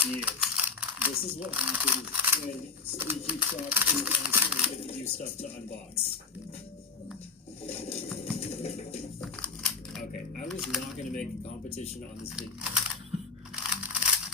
see is this is what happens when Squeaky Shop is constantly giving you stuff to unbox. Okay, I was not going to make a competition on this video.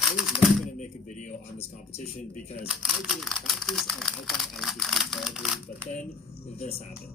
I was not going to make a video on this competition because I didn't practice and I thought I would just do terribly, but then this happened.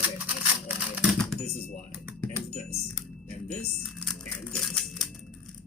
Okay, that's not why. This is why. And this. And this. And this.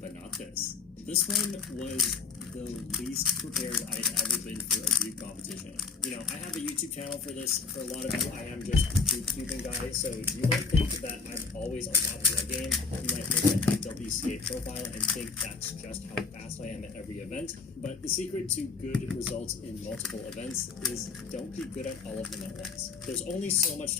But not this. This one was the least prepared I'd ever been for a group competition. You know, I have a YouTube channel for this. For a lot of you, I am just a group cubing guy, so you might think that I'm always on top of my game. You might look at my WCA profile and think that's just how fast I am at every event. But the secret to good results in multiple events is don't be good at all of them at once. There's only so much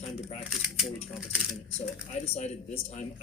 time to practice before each competition, so I decided this time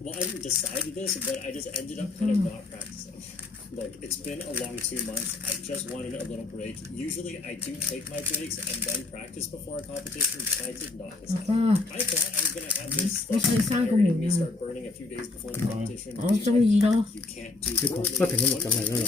well, I didn't decide this, but I just ended up kind of not practicing. Look, it's been a long 2 months. I just wanted a little break. Usually I do take my breaks and then practice before a competition, but I did not this time. I thought I was going to have this and me start burning a few days before the competition. You can't do poorly. 1 million people are going to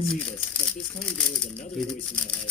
see this. But this time there was another voice in my head.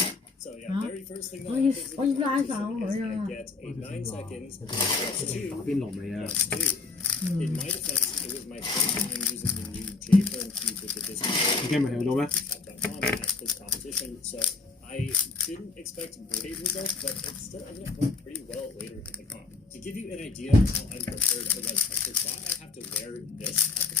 So yeah, very first thing that happens in the competition is I get a 9 seconds plus 2 plus 2. In my defense, it was my first time using the new JFrame key with the Discord.com at this competition, so I didn't expect great results, but it still ended up going pretty well later in the comp. To give you an idea of how unprepared I was, I forgot I have to wear this at the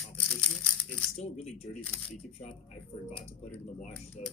competition. It's still really dirty from Squeaky Shop. I forgot to put it in the wash, so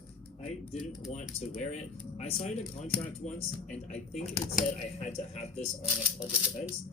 I didn't want to wear it. I signed a contract once, and I think it said I had to have this on at public events.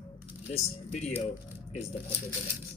This video is the public event.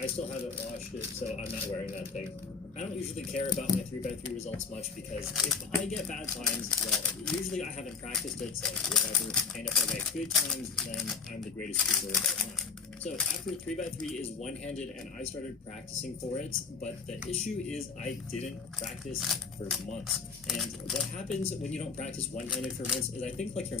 I still haven't washed it, so I'm not wearing that thing. I don't usually care about my 3x3 results much because if I get bad times, well, usually I haven't practiced it, so whatever. And if I get good times, then I'm the greatest shooter of all time. So after 3x3 is one-handed and I started practicing for it, but the issue is I didn't practice for months. And what happens when you don't practice one-handed for months is I think like your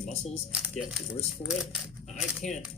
muscles get worse for it. I can't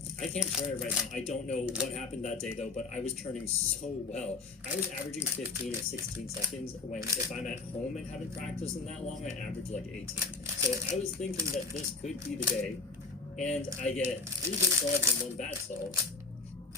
try it right now. I don't know what happened that day though, but I was turning so well. I was averaging 15 or 16 seconds when if I'm at home and haven't practiced in that long, I average like 18. So I was thinking that this could be the day, and I get 3 good solves and 1 bad solve.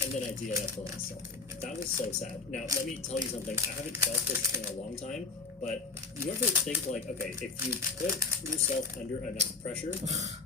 And then I DNF the last solve. That was so sad. Now, let me tell you something. I haven't felt this in a long time, but you ever think, like, okay, if you put yourself under enough pressure,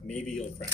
maybe you'll crack.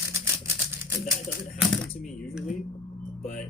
And that doesn't happen to me usually, but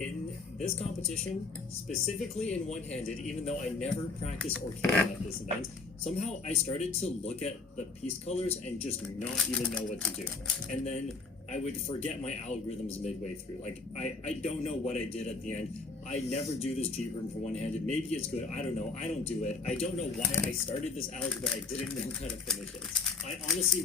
in this competition, specifically in one-handed, even though I never practice or care about this event, somehow I started to look at the piece colors and just not even know what to do. And then I would forget my algorithms midway through. Like, I don't know what I did at the end. I never do this G-room for one-handed. Maybe it's good. I don't know. I don't do it. I don't know why I started this algorithm, but I didn't know how to finish it. I honestly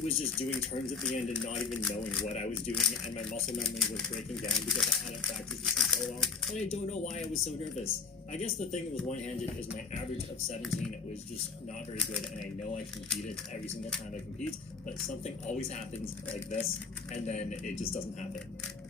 was just doing turns at the end and not even knowing what I was doing, and my muscle memory was breaking down because I hadn't practiced this in so long, and I don't know why I was so nervous. I guess the thing with one-handed is my average of 17 was just not very good, and I know I can beat it every single time I compete, but something always happens like this, and then it just doesn't happen.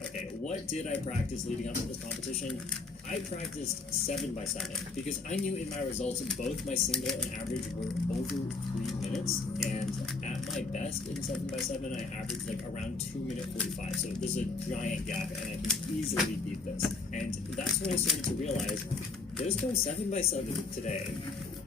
Okay, what did I practice leading up to this competition? I practiced 7x7 because I knew in my results both my single and average were over 3 minutes, and at my best in 7x7 I averaged like around 2 minute 45, so there's a giant gap and I can easily beat this. And that's when I started to realize there's no 7x7 today.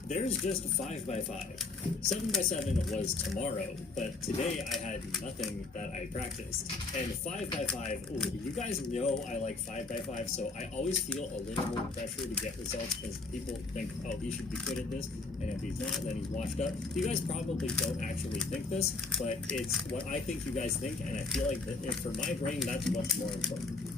There's just 5x5. 7x7 was tomorrow, but today I had nothing that I practiced. And 5x5, ooh, you guys know I like 5x5, so I always feel a little more pressure to get results because people think, oh, he should be good at this, and if he's not, then he's washed up. You guys probably don't actually think this, but it's what I think you guys think, and I feel like that for my brain, that's what's more important.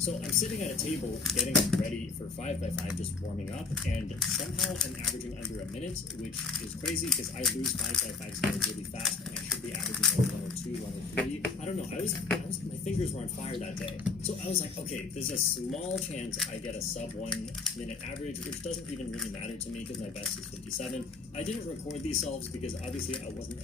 So I'm sitting at a table getting ready for 5x5, just warming up, and somehow I'm averaging under a minute, which is crazy because I lose 5x5 skills really fast, and I should be averaging like 1 or 2, 1 or 3. I don't know. I was in my fingers were on fire that day. So I was like, okay, there's a small chance I get a sub 1 minute average, which doesn't even really matter to me because my best is 57. I didn't record these solves because obviously I wasn't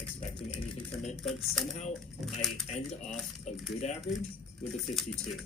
expecting anything from it, but somehow I end off a good average with a 52,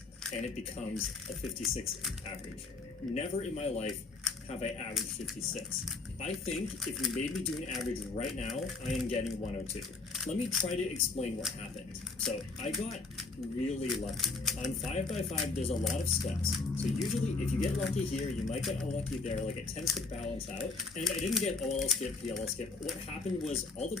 and it becomes a 56 average. Never in my life have I averaged 56. I think if you made me do an average right now, I am getting 102. Let me try to explain what happened. So I got really lucky. On 5x5, there's a lot of steps. So usually if you get lucky here, you might get unlucky there, like it tends to balance out. And I didn't get OLL skip, PLL skip. What happened was all the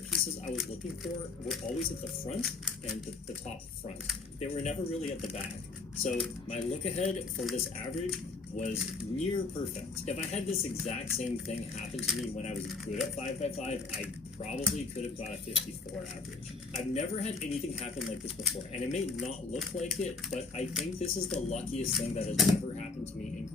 pieces I was looking for were always at the front and the top front. They were never really at the back. So my look ahead for this average was near perfect. If I had this exact same thing happen to me when I was good at 5x5, I probably could have got a 54 average. I've never had anything happen like this before, and it may not look like it, but I think this is the luckiest thing that has ever happened to me in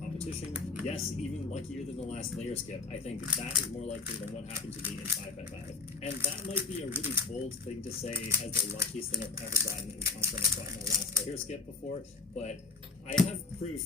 competition. Yes, even luckier than the last layer skip. I think that is more likely than what happened to me in 5x5. And that might be a really bold thing to say as the luckiest thing I've ever gotten in comp when I got my last layer skip before, but I have proof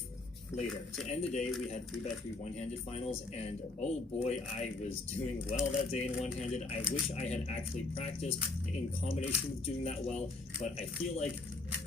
later. To end the day, we had 3x3 one-handed finals, and oh boy, I was doing well that day in one-handed. I wish I had actually practiced in combination with doing that well, but I feel like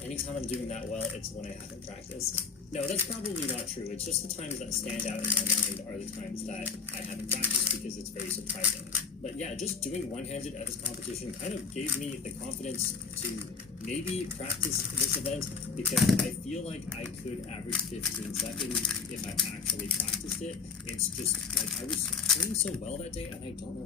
anytime I'm doing that well, it's when I haven't practiced. No, that's probably not true. It's just the times that stand out in my mind are the times that I haven't practiced because it's very surprising. But yeah, just doing one-handed at this competition kind of gave me the confidence to maybe practice this event because I feel like I could average 15 seconds if I actually practiced it. It's just like I was doing so well that day and I don't know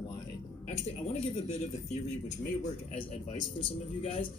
why. Actually, I want to give a bit of a theory which may work as advice for some of you guys.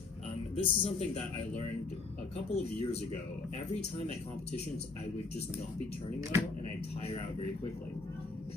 This is something that I learned a couple of years ago. Every time at competitions, I would just not be turning well and I'd tire out very quickly.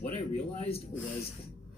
What I realized was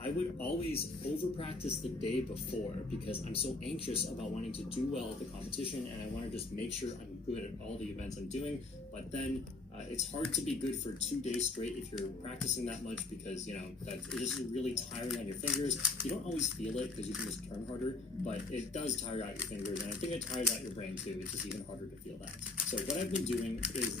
I would always over-practice the day before because I'm so anxious about wanting to do well at the competition and I want to just make sure I'm good at all the events I'm doing, but then it's hard to be good for 2 days straight if you're practicing that much because, you know, it's just really tiring on your fingers. You don't always feel it because you can just turn harder, but it does tire out your fingers, and I think it tires out your brain too. It's just even harder to feel that. So what I've been doing is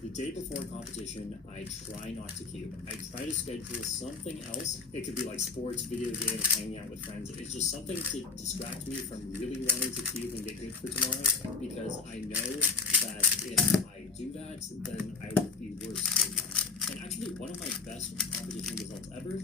the day before competition, I try not to cube. I try to schedule something else. It could be like sports, video games, hanging out with friends. It's just something to distract me from really wanting to cube and get good for tomorrow because I know that if I do that, then I will be worse than that. And actually, one of my best competition results ever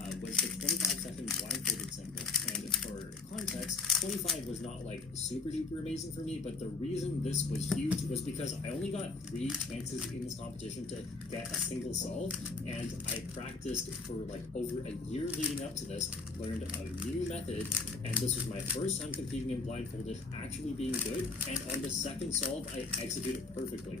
was the 25-second blindfolded cycle. And for context, 25 was not like super duper amazing for me, but the reason this was huge was because I only got 3 chances in this competition to get a single solve, and I practiced for like over a year leading up to this, learned a new method, and this was my first time competing in blindfolded, actually being good, and on the second solve, I executed perfectly.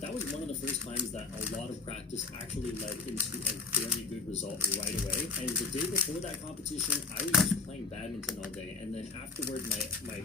That was one of the first times that a lot of practice actually led into a very good result right away. And the day before that competition, I was just playing badminton all day, and then afterward, my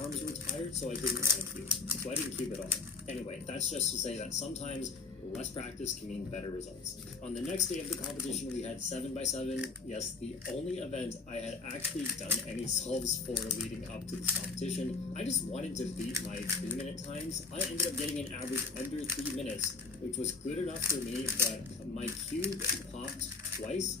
arms were tired, so I didn't want to cube. So I didn't cube at all. Anyway, that's just to say that sometimes less practice can mean better results. On the next day of the competition, we had 7x7. Yes, the only event I had actually done any solves for leading up to this competition. I just wanted to beat my 3-minute times. I ended up getting an average under 3 minutes, which was good enough for me, but my cube popped twice,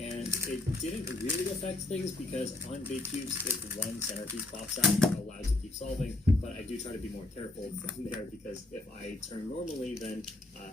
and it didn't really affect things because on big cubes, if one centerpiece pops out, you're allowed to keep solving, but I do try to be more careful from there because if I turn normally, then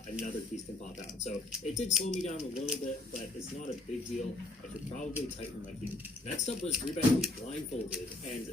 another piece can pop out. So it did slow me down a little bit, but it's not a big deal. I could probably tighten my cube. Next up was 3x3 blindfolded, and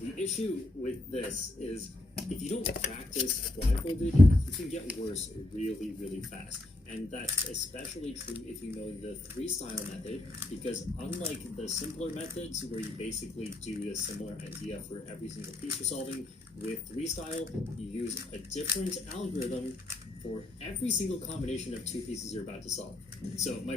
the issue with this is if you don't practice blindfolded, you can get worse really, really fast. And that's especially true if you know the 3-style method, because unlike the simpler methods where you basically do a similar idea for every single piece you're solving, with 3-style, you use a different algorithm for every single combination of 2 pieces you're about to solve. So my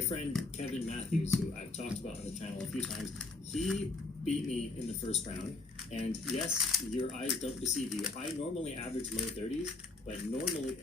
friend Kevin Matthews, who I've talked about on the channel a few times, he beat me in the first round. And yes, your eyes don't deceive you. I normally average low 30s, but normally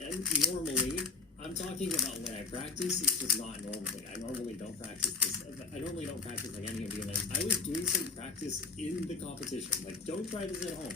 I'm talking about when I practice. It's just not a normal thing. I normally don't practice this. I normally don't practice like any of the events. I was doing some practice in the competition. Like, don't try this at home.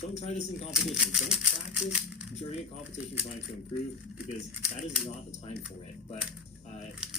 Don't try this in competition. Don't practice during a competition trying to improve, because that is not the time for it. But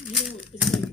it's like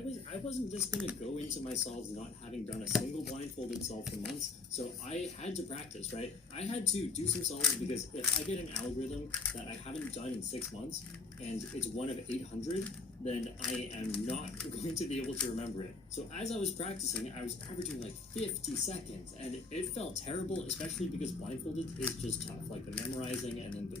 I wasn't just gonna go into my solves not having done a single blindfolded solve for months. So I had to practice, right? I had to do some solves, because if I get an algorithm that I haven't done in 6 months and it's one of 800, then I am not going to be able to remember it. So as I was practicing, I was averaging like 50 seconds, and it felt terrible, especially because blindfolded is just tough. Like the memorizing and then the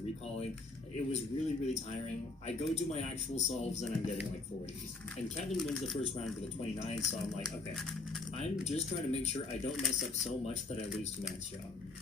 recalling, it was really, really tiring. I go do my actual solves and I'm getting like 40s. And Kevin wins the first round for the 29, so I'm like, okay, I'm just trying to make sure I don't mess up so much that I lose to Max Shaw.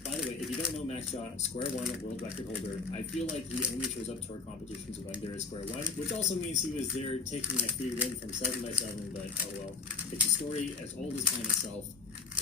By the way, if you don't know Max Shaw, square one world record holder, I feel like he only shows up to our competitions when there is square one, which also means he was there taking my free win from 7x7, but oh well. It's a story as old as time itself.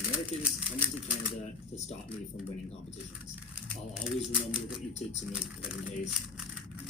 Americans coming to Canada to stop me from winning competitions. I'll always remember what you did to me, Kevin Hayes.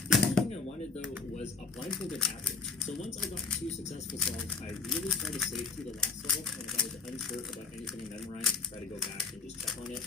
The other thing I wanted, though, was a blindfolded average. So once I got 2 successful solves, I really tried to save through the last solve, and if I was unsure about anything I memorized, try to go back and just check on it.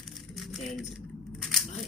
And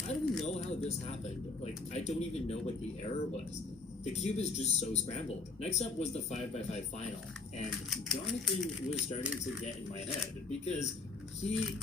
I don't know how this happened. Like, I don't even know what the error was. The cube is just so scrambled. Next up was the 5x5 final, and Jonathan was starting to get in my head, because he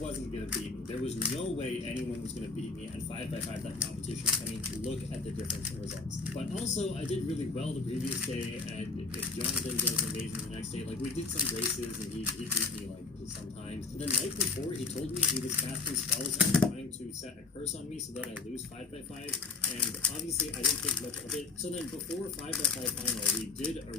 wasn't going to beat me. There was no way anyone was going to beat me at 5x5 that competition. I mean, look at the difference in results. But also, I did really well the previous day, and if Jonathan does amazing the next day, like, we did some races, and he beat me, like, sometimes. The night before, he told me he was casting spells and trying to set a curse on me so that I lose 5x5, and obviously, I didn't think much of it. So then, before 5x5 final, we did a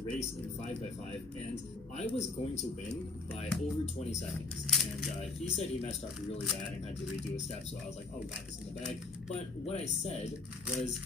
race in 5x5, and I was going to win by over 20 seconds, and he said he messed up really bad and had to redo a step, so I was like, oh, got this in the bag. But what I said was,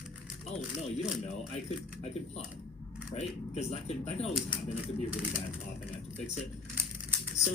oh, no, you don't know, I could pop, right? Because that could always happen. It could be a really bad pop and I have to fix it. So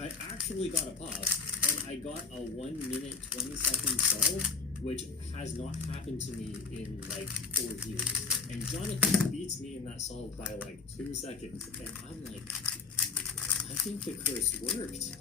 I actually got a pop, and I got a 1 minute 20 second solve, which has not happened to me in like 4 years. And Jonathan beats me in that solve by like 2 seconds, and I'm like, I think the curse worked.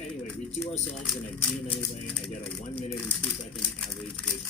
Anyway, we do our solves and I beat him anyway. I get a 1 minute and 2 second average, which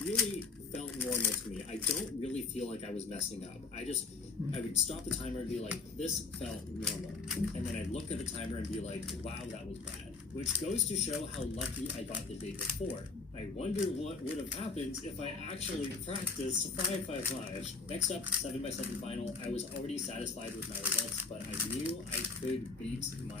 really felt normal to me. I don't really feel like I was messing up. I would stop the timer and be like, this felt normal. And then I'd look at the timer and be like, wow, that was bad. Which goes to show how lucky I got the day before. I wonder what would have happened if I actually practiced 5x5. Next up, 7x7 final. I was already satisfied with my results, but I knew I could beat my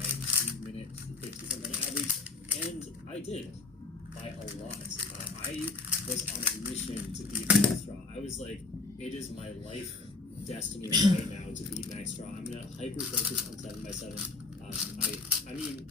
2 minute 50 something average, and I did by a lot. I was on a mission to beat Max Straw. I was like, it is my life destiny right now to beat Max Straw. I'm gonna hyper focus on 7x7. I mean,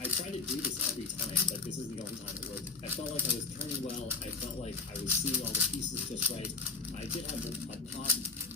I try to do this every time, but this is the only time it worked. I felt like I was turning well. I felt like I was seeing all the pieces just right. I did have a pop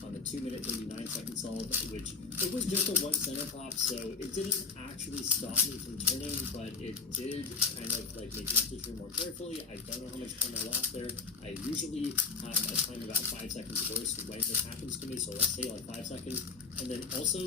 on the 2 minute 39 second solve, which it was just a 1 center pop, so it didn't actually stop me from turning, but it did kind of like make me have to turn more carefully. I don't know how much time I lost there. I usually have a time about 5 seconds worse when this happens to me, so let's say like 5 seconds. And then also,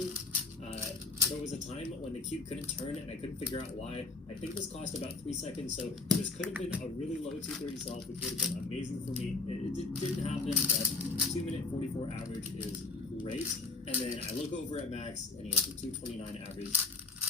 there was a time when the cube couldn't turn and I couldn't figure out why. I think this cost about 3 seconds, so this could have been a really low 230 solve, which would have been amazing for me. It didn't happen, but 2 minute 44 average is great. And then I look over at Max and he has a 229 average.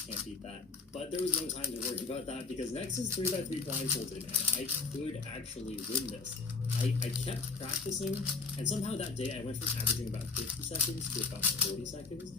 Can't beat that. But there was no time to worry about that because next is 3x3 blindfolded, and I could actually win this. I kept practicing, and somehow that day I went from averaging about 50 seconds to about 40 seconds.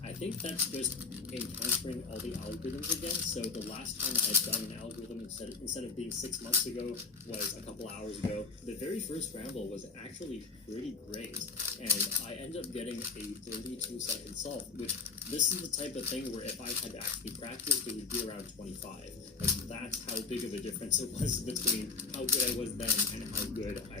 I think that's just encountering all the algorithms again. So the last time I had done an algorithm instead of being 6 months ago was a couple hours ago. The very first scramble was actually pretty great, and I ended up getting a 32 second solve, which this is the type of thing where if I had actually practiced, it would be around 25. Like, that's how big of a difference it was between how good I was then and how good I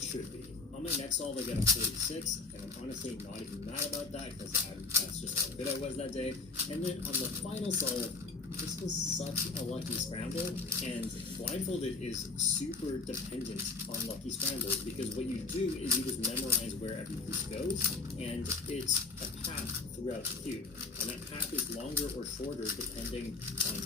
should be. On my next solve, I get a 46, and I'm honestly not even mad about that because that's just how good I was that day. And then on the final solve, this was such a lucky scramble, and blindfolded is super dependent on lucky scrambles, because what you do is you just memorize where every piece goes, and it's a path throughout the cube, and that path is longer or shorter depending on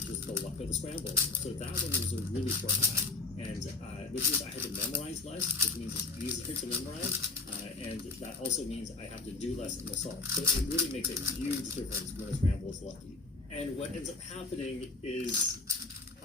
just the luck of the scramble. So that one was a really short path, and which means I had to memorize less, which means it's easier to memorize, and that also means I have to do less in the solve. So it really makes a huge difference when a scramble is lucky. And what ends up happening is,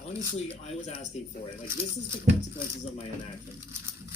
honestly, I was asking for it. Like, this is the consequences of my own action.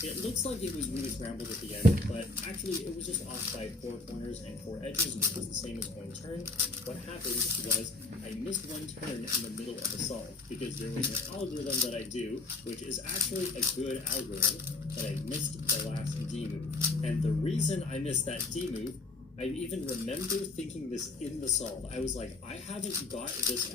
It looks like it was really scrambled at the end, but actually it was just off by 4 corners and 4 edges, which was the same as 1 turn. What happened was I missed 1 turn in the middle of a solve, because there was an algorithm that I do, which is actually a good algorithm, but I missed the last D move. And the reason I missed that D move, I even remember thinking this in the solve. I was like, I haven't got this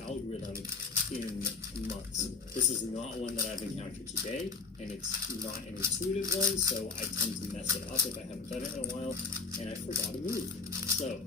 algorithm in months. This is not one that I've encountered today, and it's not an intuitive one, so I tend to mess it up if I haven't done it in a while, and I forgot a move. So,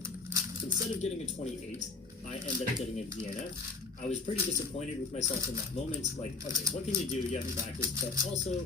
instead of getting a 28, I end up getting a DNF. I was pretty disappointed with myself in that moment. Like, okay, what can you do? You haven't practiced, but also,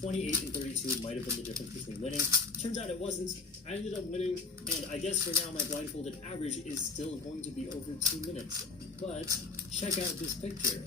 28 and 32 might have been the difference between winning. Turns out it wasn't. I ended up winning, and I guess for now my blindfolded average is still going to be over 2 minutes. But check out this picture.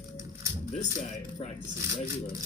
This guy practices regularly.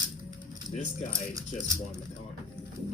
This guy just won the con.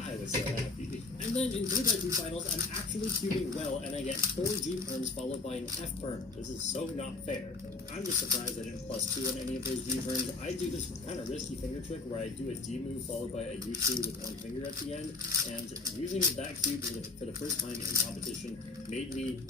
I was so happy. And then in 3x3 finals, I'm actually cubing well, and I get 4 G perms followed by an F perm. This is so not fair. I'm just surprised I didn't +2 on any of those G perms. I do this kind of risky finger trick where I do a D move followed by a U2 with 1 finger at the end, and using that cube for the first time in competition made me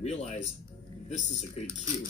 realize this is a good cube.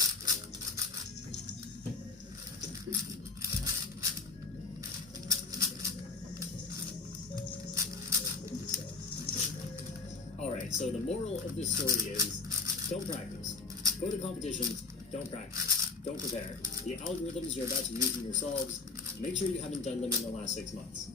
Alright, so the moral of this story is, don't practice. Go to competitions, don't practice. Don't prepare. The algorithms you're about to use in your solves, make sure you haven't done them in the last 6 months.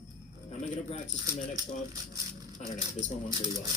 Am I going to practice for my next comp? I don't know, this one went pretty well.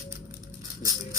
We'll see.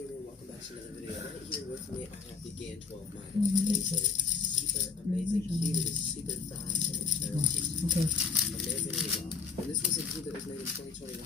Welcome back to another video. Right here with me, I have the GAN 12 Micro. It is a super amazing cube. It is super fast and it's amazingly well. And this was a cube that was made in 2021.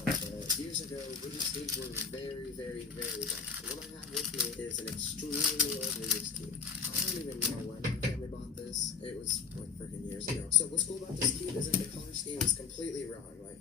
Years ago, Rubik's cubes were very, very, very bad. What I have with me is an extremely old Rubik's cube. I don't even know when my family bought this. It was like freaking years ago. So what's cool about this cube is that the color scheme is completely wrong. Like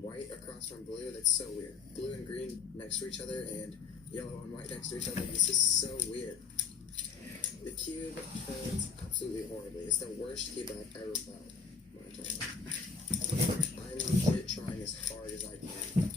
white across from blue. That's so weird. Blue and green next to each other, and yellow and white next to each other. This is so weird. The cube turns absolutely horribly. It's the worst cube I've ever felt. I'm legit trying as hard as I can.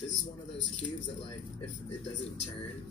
This is one of those cubes that, like, if it doesn't turn,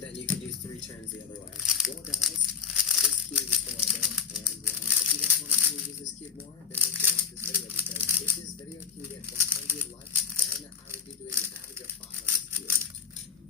then you can do 3 turns the other way. Well, guys, this cube is horrible, and if you guys want to see me use this cube more, then make sure you like this video, because if this video can get 100 likes, then I will be doing an average of 5 on this video,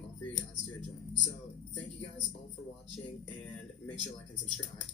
all for you guys to enjoy. So, thank you guys all for watching, and make sure to like and subscribe.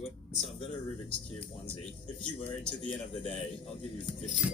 you want? So I've got a Rubik's Cube onesie. If you wear it to the end of the day, I'll give you $50.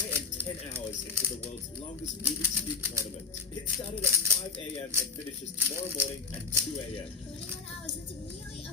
I am 10 hours into the world's longest Rubik's Cube tournament. It started at 5 a.m. and finishes tomorrow morning at 2 a.m. 21 hours, that's nearly a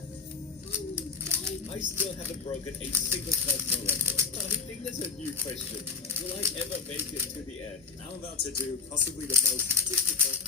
full day. I still haven't broken a single personal record. But I think there's a new question. Will I ever make it to the end? I'm about to do possibly the most difficult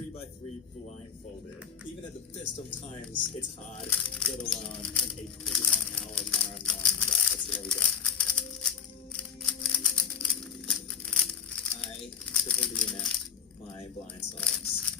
3x3 blindfolded. Even at the best of times, it's hard, let alone a 21-hour marathon. That's what we got. I triple DNF'd my blind sides.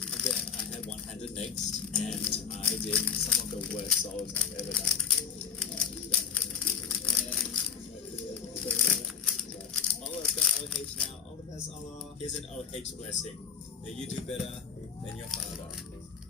And then I had one-handed next, and I did some of the worst solves I've ever done. Allah's got OH now. All the best, Allah. Here's an OH blessing. May you do better than your father.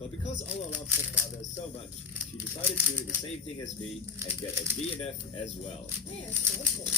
But because Allah loves her father so much, she decided to do the same thing as me and get a DNF as well. They are so cool.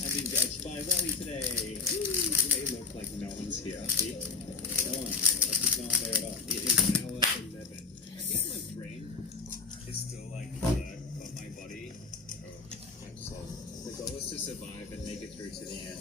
I'm being judged by Wally today. You may look like no one's here. See? No one. That's just no one there at all. It is hour 11. I think my brain is still like alive, but my body, I'm slow. The goal is to survive and make it through to the end.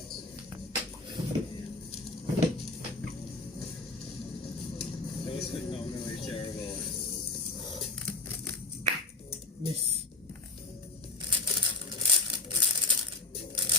That was phenomenally terrible. Yes.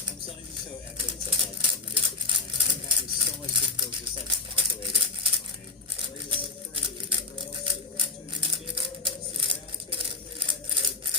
I'm starting to show evidence of like cognitive decline. I'm having so much difficulty just like calculating time.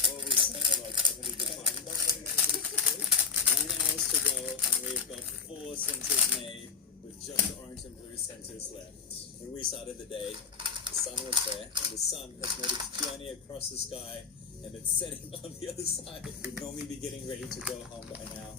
What we said about cognitive decline. 9 hours to go, and we've got 4 centers made with just the orange and blue centers left. When we started the day, the sun was there, and the sun has made its journey across the sky, and it's setting on the other side. We'd normally be getting ready to go home by now,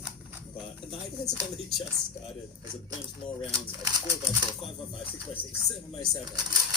but the night has only just started. There's a bunch more rounds of 4x4, 5x5, 6x6, 7x7,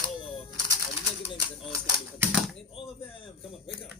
Polo, and Mega Mix, and all is going to be competing in all of them. Come on, wake up.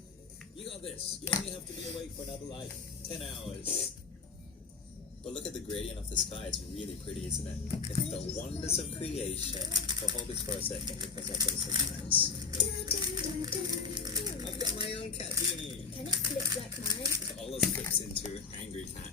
You got this. You only have to be awake for another, like, 10 hours. But look at the gradient of the sky. It's really pretty, isn't it? It's the wonders of creation. So hold this for a second because I've got some hands. I've got my own cat beanie. Can it flip like mine? Ola's flips into angry cat.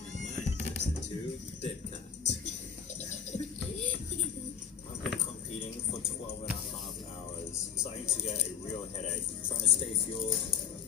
And mine flips into dead cat. I've been competing for 12 and a half hours. Starting to get a real headache. Trying to stay fueled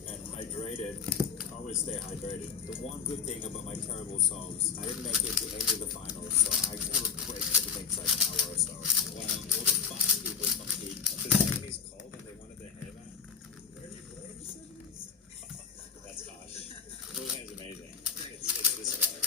and hydrated. Always stay hydrated. The one good thing about my terrible solves, I didn't make it to any of the finals, so I can have a break for the next like hour or so. While all the fast people compete. The Sony's cold and they wanted their hair back. Where are you going with the Sony's? That's harsh. Blue hair is amazing. It's this way.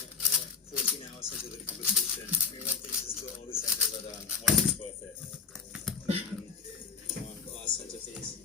14 hours into the competition. 3 more pieces to all the centers are done. Once it's worth it. Come on, last center piece.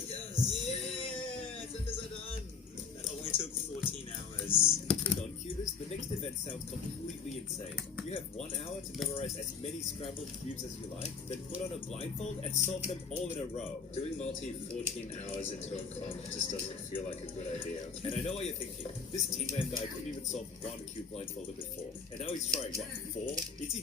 Yes! Yeah! Centers are done! That only took 14 hours. On Cubers, the next event sounds completely insane. You have 1 hour to memorize as many scrambled cubes as you like, then put on a blindfold and solve them all in a row. Doing multi 14 hours into a comp just doesn't feel like a good idea. And I know what you're thinking. This Team Man guy couldn't even solve 1 cube blindfolded before. And now he's trying, what, 4? Is he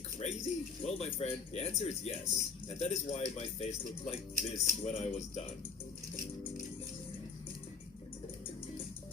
crazy? Well, my friend, the answer is yes. And that is why my face looked like this when I was done.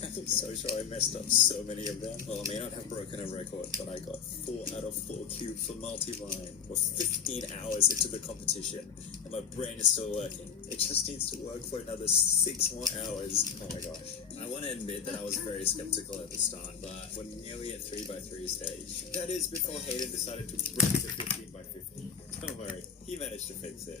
I'm so sure I messed up so many of them. Well, I may not have broken a record, but I got 4 out of 4 cubes for multi-line. We're 15 hours into the competition, and my brain is still working. It just needs to work for another 6 more hours. Oh my gosh. I want to admit that I was very skeptical at the start, but we're nearly at 3x3 stage. That is before Hayden decided to break the 15x50. Don't worry, he managed to fix it.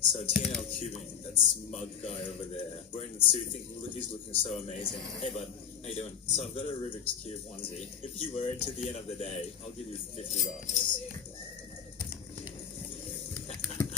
So TNL cubing, that smug guy over there, wearing the suit, thinking, look, he's looking so amazing. Hey bud, how you doing? So I've got a Rubik's Cube onesie. If you wear it to the end of the day, I'll give you $50.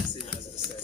See, how's it say?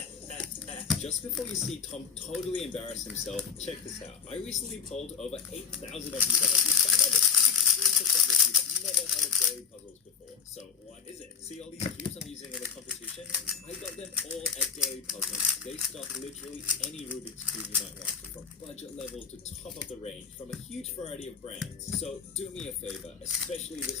Just before you see Tom totally embarrass himself, check this out. I recently polled over 8,000 of you guys. You found out that 16% of you have never heard of Daily Puzzles before. So what is it? See all these cubes I'm using in the competition? I got them all at Daily Puzzles. They stock literally any Rubik's Cube you might want, from budget level to top of the range, from a huge variety of brands. So do me a favor, especially this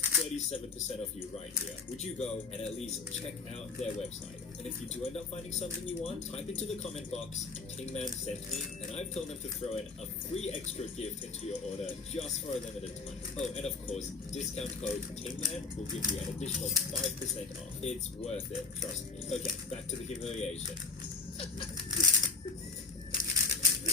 37% off you right here. Would you go and at least check out their website? And if you do end up finding something you want, type into the comment box, Tingman sent me, and I've told them to throw in a free extra gift into your order just for a limited time. Oh, and of course, discount code Tingman will give you an additional 5% off. It's worth it, trust me. Okay, back to the humiliation.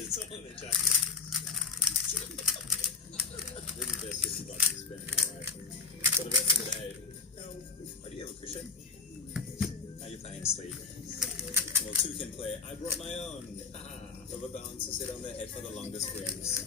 It's all in the jacket. Wouldn't this if you got to spend for the rest of the day? Oh, do you have a cushion? Are you planning to sleep? Well, two can play. I brought my own. Rubber balances it on the head for the longest swings.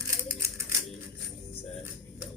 Ready, set, go.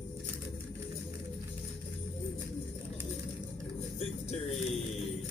Victory!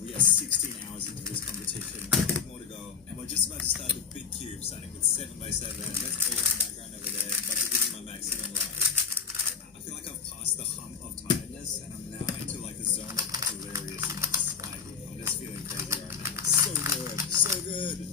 We are 16 hours into this competition. More to go. And we're just about to start the big cube, starting with 7x7. That's all in the background over there. About to give me my maximum life. I feel like I've passed the hump of tiredness, and I'm now into like the zone of hilariousness. Like, I'm just feeling crazy right now. So good. So good.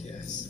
Yes.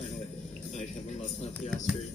Finally, I haven't lost my PR streak.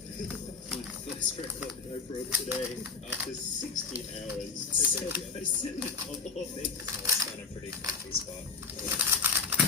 My first record that I broke today after 16 hours. So I said it of all things. That's kind of a pretty comfy spot.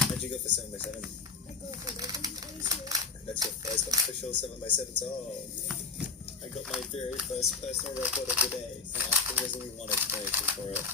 How'd you go for 7x7? I go for the That's your first official 7x7 song. I got my very first personal record of the day. And often there's only one explanation for it.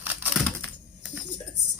Yes.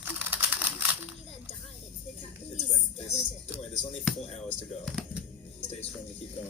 that died. It's when don't worry, there's only 4 hours to go. Stay strong and keep going.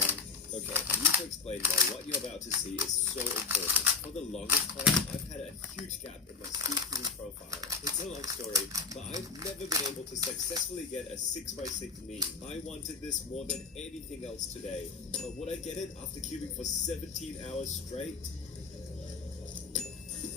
Okay, I need to explain why what you're about to see is so important. For the longest time, I've had a huge gap in my speed profile. It's a long story, but I've never been able to successfully get a 6x6 meme. I wanted this more than anything else today. But would I get it after cubing for 17 hours straight?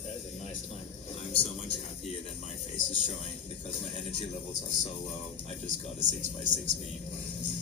That is a nice time. I'm so much happier than my face is showing because my energy levels are so low. I just got a 6x6 meme.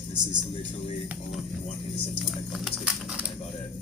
This is literally all I've been wanting this entire competition, and I got it.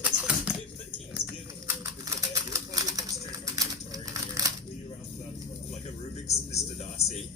It's such a big thing. It's good. With your hair, you look like you come straight from Victoria here. Were you around for that as well? Like a Rubik's Mr. Darcy.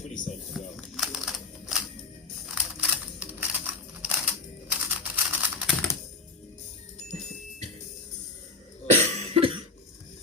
Pretty safe to go.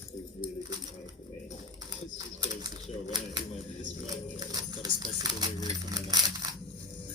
It was really good time for me. This just goes to show when I do my best work. Got a special delivery from the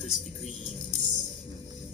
Krispy Kremes.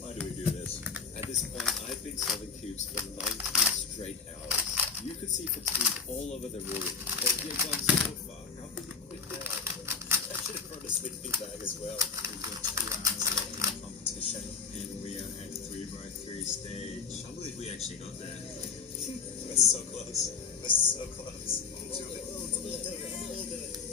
Why do we do this? At this point, I've been solving cubes for 19 straight hours. You could see fatigue all over the room. But you've gone so far. How could you quit now? I should have brought a sleeping bag as well. We've got 2 hours left in the competition, and we are at 3x3 stage. I believe we actually got there. We're so close. We're so close. We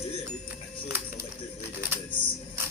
did it. We actually collectively did this.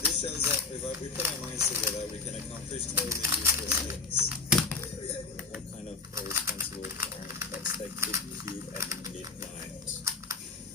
This shows that if we put our minds together, we can accomplish totally useless things. What kind of irresponsible parent cuts that kid cube at midnight?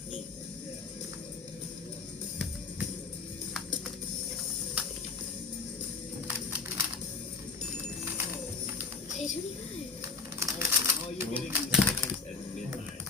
Me. How are you getting these times at midnight?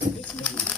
It's me. I don't know.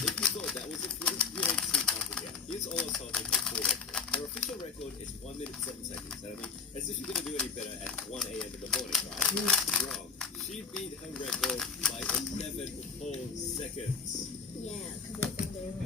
If you thought that was a fluke, you ain't seen half again. Here's all I solving a full record. Our official record is 1 minute 7 seconds. And I mean, as if you're gonna do any better at 1 a.m. in the morning, right? Wrong. She beat her record by 11 whole seconds. Yeah, because it's under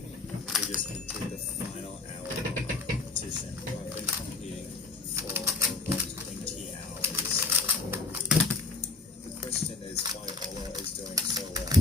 We just entered the final hour of our competition. I've been competing for over 20 hours. The question is why Ola is doing so well.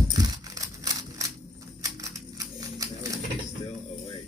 Now she's still awake.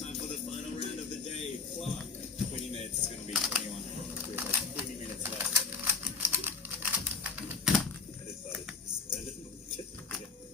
Time for the final round of the day. Clock. 20 minutes is going to be 21. We have like 20 minutes left. I just thought it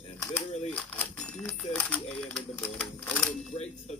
and literally at 2:30 a.m. in the morning, Ola breaks her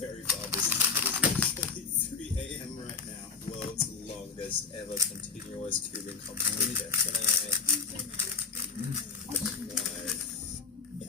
very far. This is literally 3 a.m. right now. World's longest ever continuous cubing competition.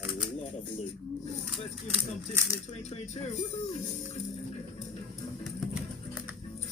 A lot of loot. First cubing competition in 2022. Woohoo!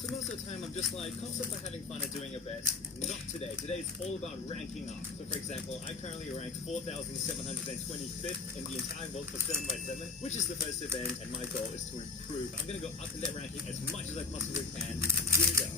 So most of the time I'm just like, concept of having fun and doing your best. Not today. Today is all about ranking up. So for example, I currently rank 4,725th in the entire world for 7x7, which is the first event, and my goal is to improve. I'm going to go up in that ranking as much as I possibly can. Here we go.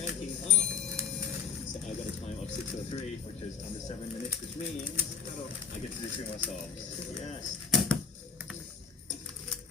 Ranking up. So I got a time of 6:03, which is under 7 minutes, which means I get to do 2 more solves. Yes.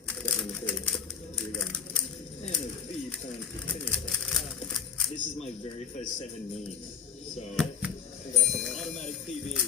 Step number 3. Here we go. And a V point to finish that. This is my very first 7 meme. So that's an automatic PB.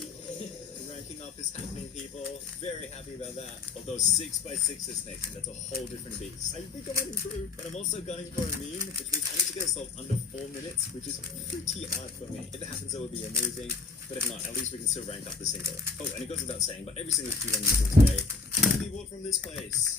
Ranking up is happening, people. Very happy about that. Although 6x6 is next, and that's a whole different beast. I think I might improve, but I'm also gunning for a meme, which means I need to get a solve under 4 minutes, which is pretty hard for me. If it happens, that would be amazing. But if not, at least we can still rank up the single. Oh, and it goes without saying, but every single cube I'm using today can be bought from this place.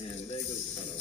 And there goes the funnel.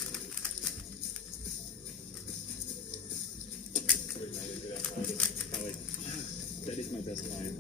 That is my best time.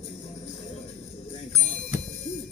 Rank up.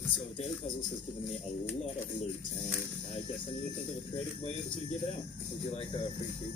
So Daily Puzzles has given me a lot of loot, and I guess I need to think of a creative way to give it out. Would you like a free cube?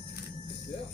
Yeah.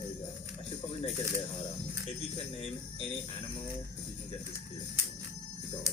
There you go. I should probably make it a bit harder. If you can name any animal, you can get this cube. Dog.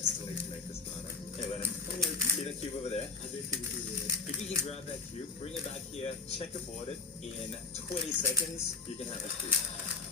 Still need to make this harder. Hey, Lennon, see that cube over there? I do think you do. If you can grab that cube, bring it back here, checkerboard it, in 20 seconds, you can have this cube.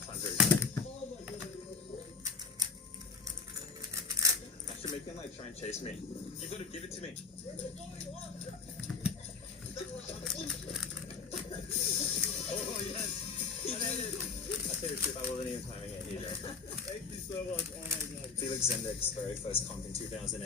Time's very short. I should make him like try and chase me. You've got to give it to me. Oh, yes! He did it! I tell you the truth, I wasn't even timing it either. Thank you so much. Oh my god. Felix Zendek's very first comp in 2009.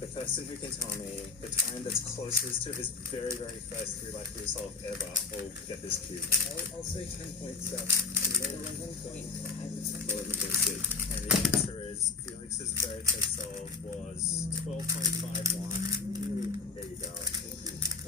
The person who can tell me the time that's closest to his very, very first 3x3 solve ever will get this cube. I'll say 10.7. 11.6. And the answer is Felix's very first solve was 12.51. There you go.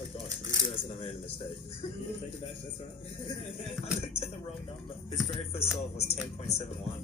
Oh gosh, you realize that I made a mistake. You take it back, that's right. I looked at the wrong number. His very first solve was 10.71.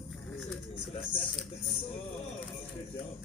So that's... Oh, good job.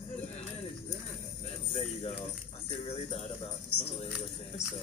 There you go. I feel really bad about stealing your thing, so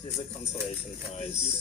here's a consolation prize.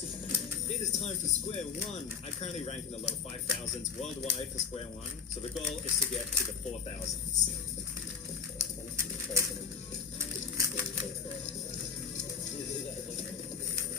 It is time for square one. I currently rank in the low 5,000s worldwide for square one, so the goal is to get to the 4,000s.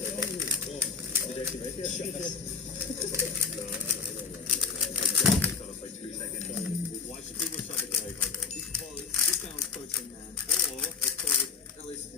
Did you actually make it? No. I definitely got up by 2 seconds. Why should people shop at Dairy Puzzle? Because this sounds coaching, man. Or it's called LSD.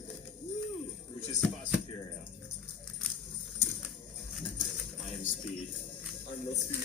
Which is far superior. I am speed. I'm not speed.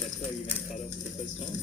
That's why you made cut off the first time?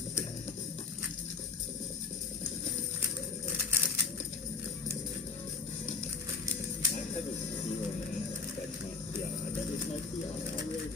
I have a feeling that's my PR. That is my PR. Already.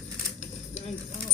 Rank up.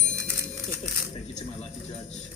Thank you to my lucky judge.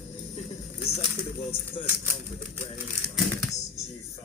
This is actually the world's first comp with a brand new timers, G5.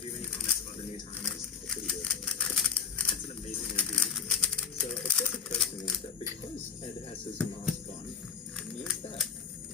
Even your comments about the new timers, they're pretty good. That's an amazing review. So it just occurred to me that because Ed has his mask on, it means that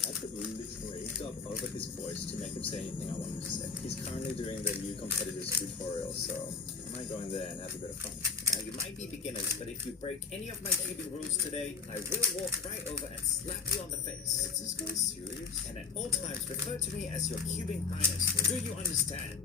I could literally dub over his voice to make him say anything I want him to say. He's currently doing the new competitors tutorial, so I might go in there and have a bit of fun. Now, you might be beginners, but if you break any of my cubing rules today, I will walk right over and slap you on the face. Is this guy serious? And at all times, refer to me as your cubing highness. Do you understand?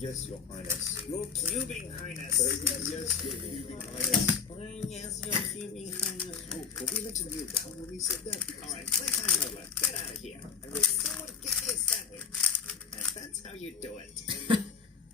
Yes, your highness. Your cubing highness. Yes, your cubing highness. Yes, your cubing highness. Oh, but we meant to mute that when we said that. All right, playtime over. Get out of here. And will someone get me a sandwich? And that's how you do it.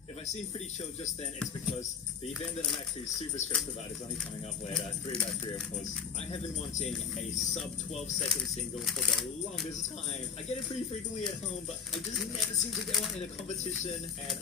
If I seem pretty chill just then, it's because the event that I'm actually super stressed about is only coming up later, 3x3 of course. I have been wanting a sub 12-second single for the longest time. I get it pretty frequently at home, but I just never seem to get one in a competition, and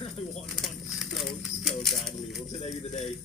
I want one so badly. Will today be the day?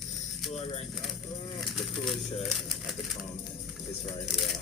Will I rank up? shirt at the comp is right here.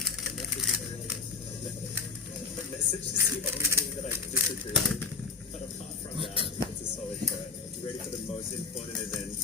The message is the only thing that I disagree with. But apart from that, it's a solid shirt. Ready for the most important event.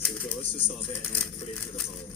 So the goal is to solve it and then put it into the hole.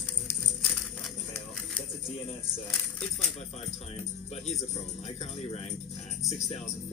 Fail. That's a DNF set. It's 5x5 time, but here's the problem. I currently rank at 6,400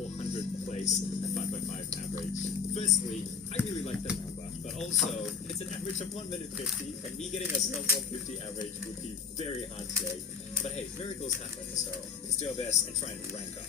place at 5x5 average. Firstly, I really like that number, but also it's an average of 1 minute 50, and me getting a sub 150 average would be very hard to make. But hey, miracles happen, so let's do our best and try and rank up.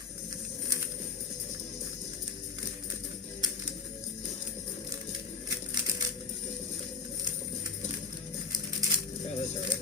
Oh, that's alright.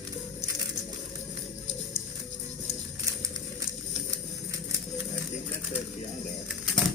I think that's a piano.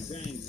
Rank up.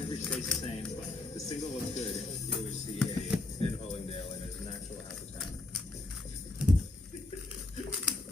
Average stays the same, but the single looks good. You always see a in Hollingdale in its natural habitat.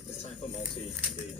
It's time for multi.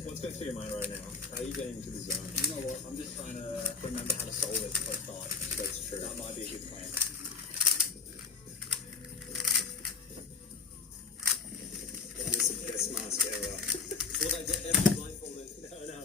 What's going through your mind right now? How are you getting into the zone? You know what? I'm just trying to remember how to solve it for a thought. That's true. That might be a good plan. This is the best mask ever. What I get every blindfolded. No.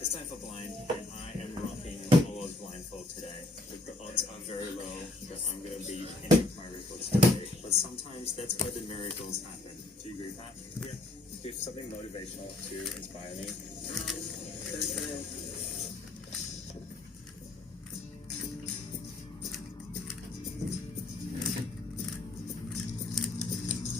It's time for blind, and I am rocking Polo's blindfold today. The odds are very low that I'm going to be in my records today. But sometimes that's where the miracles happen. Do you agree, Pat? Yeah. Give something motivational to inspire me.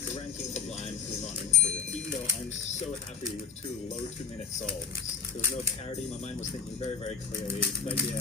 The ranking for blind will not improve. Even though I'm so happy with 2 low 2-minute solves. There was no parity. My mind was thinking very, very clearly. But yeah,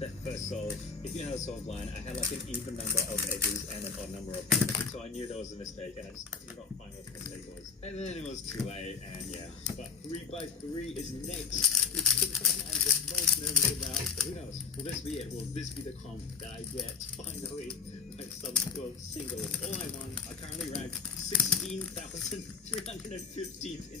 that first solve. If you know how to solve blind, I had like an even number of edges and an odd number of points. So I knew there was a mistake, and I just did not find what the mistake was. And then it was too late, and yeah. But 3x3 is next. It's the one I'm the most nervous about. But who knows? Will this be it? Will this be the comp that I get finally? My sub-12 single. All I won. I currently rank 16,315th in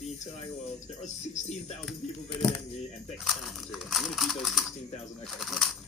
the entire world. There are 16,000 people better than me, and they can't do it. I'm gonna beat those 16,000. I'm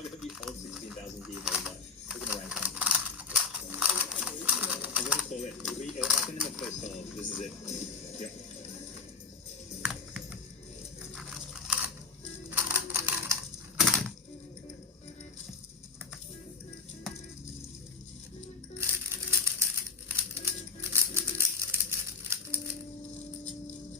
gonna beat all 16,000 people, but we're gonna rank them. I'm gonna call it. It happened in the first solve. This is it. Yep.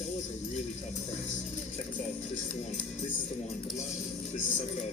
That was a really tough press. Second solve. This is the one. This is the one. This is so cool.